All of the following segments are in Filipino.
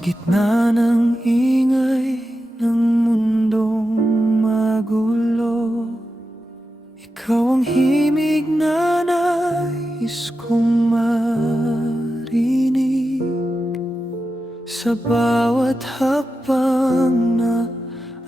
gitna ng ingay ng mundong magulo, ikaw ang himig na nais kong marinig. Sa bawat hakbang na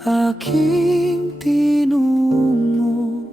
aking tinungo,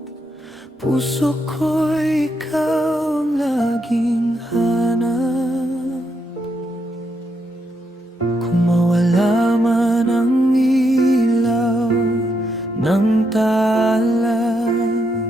puso ko'y ikaw ang laging hanap. Kung mawala man ang ilaw ng tala,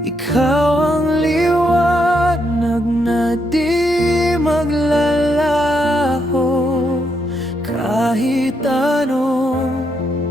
ikaw ang liwanag na di maglalaho. Kahit anong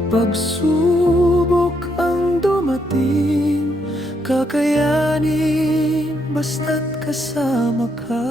pagsubok ang dumating, kakayanin basta't kasama ka.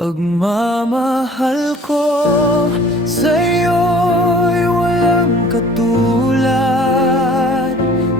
Pagmamahal ko sa'yo'y walang katulad,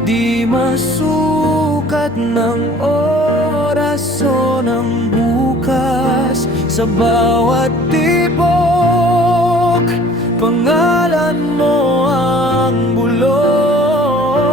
di masukat ng oras o ng bukas. Sa bawat tibok, pangalan mo ang bulong.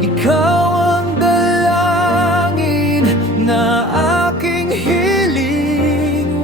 Ikaw ang dalangin na aking hiling.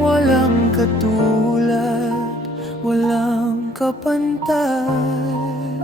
Walang katulad, walang kapantay.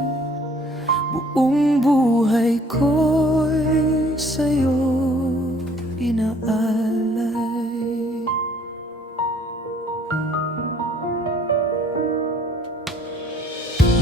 Buong buhay ko'y sa'yo inaalay.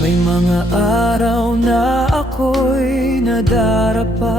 May mga araw na ako'y nadarapa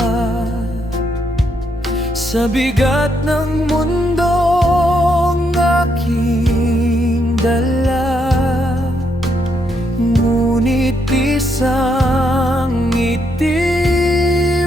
sa bigat ng mundong aking dala. Ngunit isang ngiti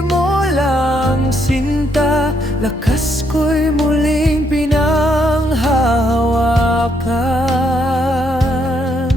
mo lang sinta, lakas ko'y muling pinanghahawakan.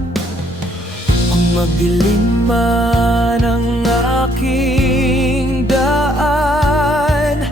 Kung magdilim man ang aking daan,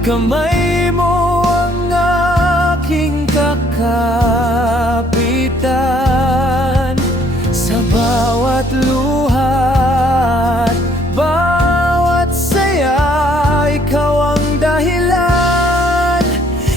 kamay mo ang aking kakapitan. Sa bawat luha at bawat saya, ikaw ang dahilan,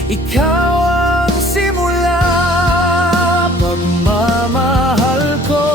ikaw ang simula. Pagmamahal ko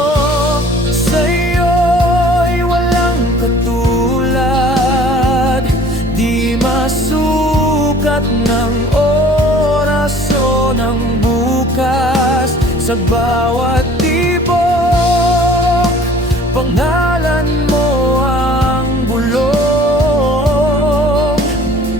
sa'yo'y walang katulad, di masukat ng oras o ng bukas. Sa bawat tibok, pangalan mo ang bulong.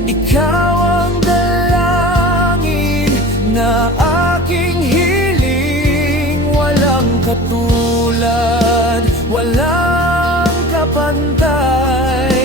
Ikaw ang dalangin na aking hiling. Walang katulad, walang kapantay.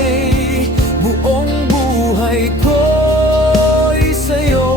Buong buhay ko'y sa'yo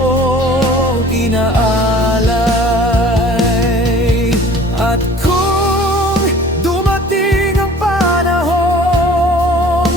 inaalay. At kung dumating ang panahong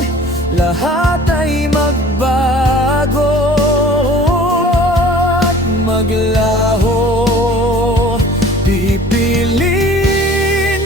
lahat ay magbago at maglaho, pipiliin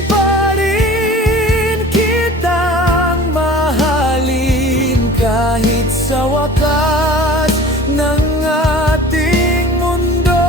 pa rin kitang mahalin kahit sa wakas ng ating mundo.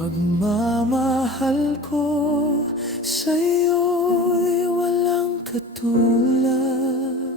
Pagmamahal ko sa'yo'y walang katulad,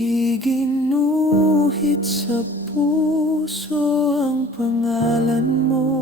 iginuhit sa puso ang pangalan mo.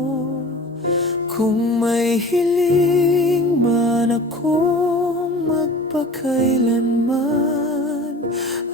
Kung may hiling man akong magpakailanman,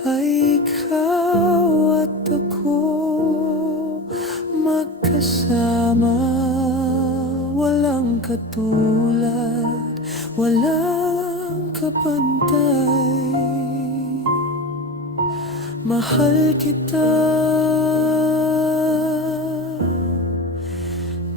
ay ikaw at ako magkasama. Walang katulad, walang kapantay. Mahal kita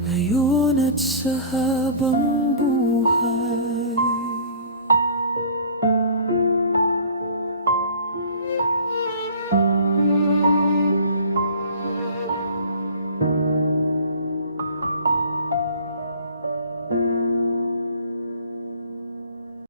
ngayon at sa habang